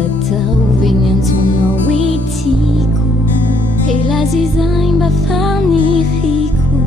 atao veny antsonao hoe tiako elazy izay mba faniriko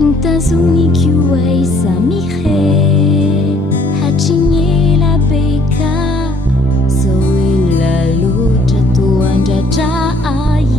nitazoniko aiza mihe hatriny elabeka zao ela loatra toandratra ai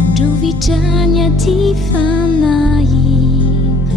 androvitrany aty fanay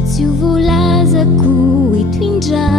tsy ho voalazako eto indray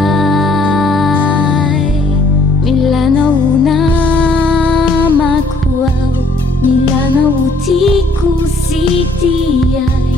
milanao namako ao milanao tiako sy tiay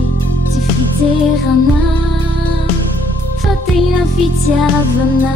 tsy fiterana fa tena fitiavana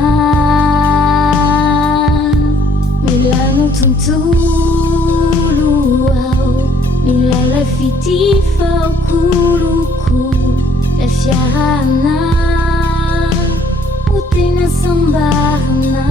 milanao tontolo ao milala fitifaokoloko la fiarana ho tena sambarana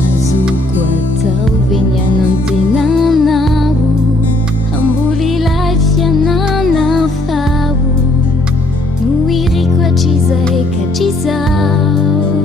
azoko atao veny anantenanao amboly ilay fianana fao no iriko hatrizay katrizao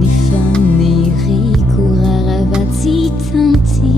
nifaniriko raravatsy tanty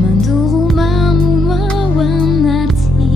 mandoro mamono ao anaty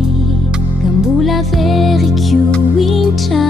ka mbola veriko intray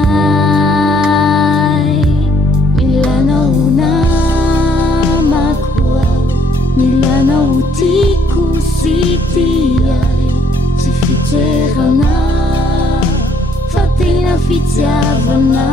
milanao namako ao milanao tiako sy tiay tsy fiterana fa tena fitiavana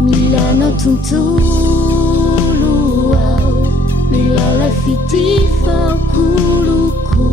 milanao tontolo ao milala fitifaokoloko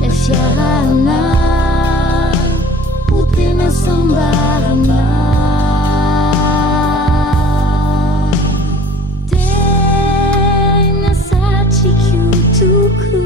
la fiarana ho tena sambarana tena satriko toko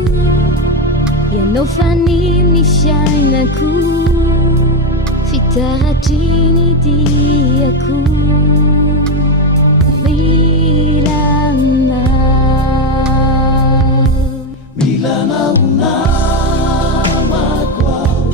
ianao faniny fiainako fitaratriny diako milanao namako ao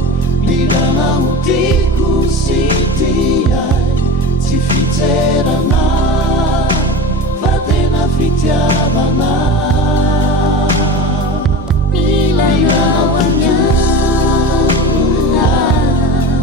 milanao tiako sy tiay tsy fiterana fa tena fitiavana milanao aniana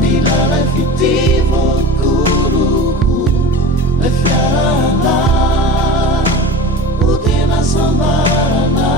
milala fitivokoloko la fiarana ho tena sambarana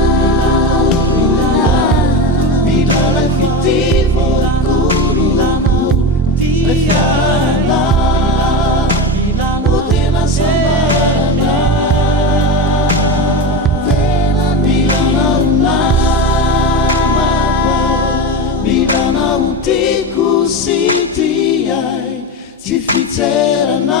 fiterana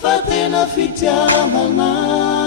fa tena fitiavana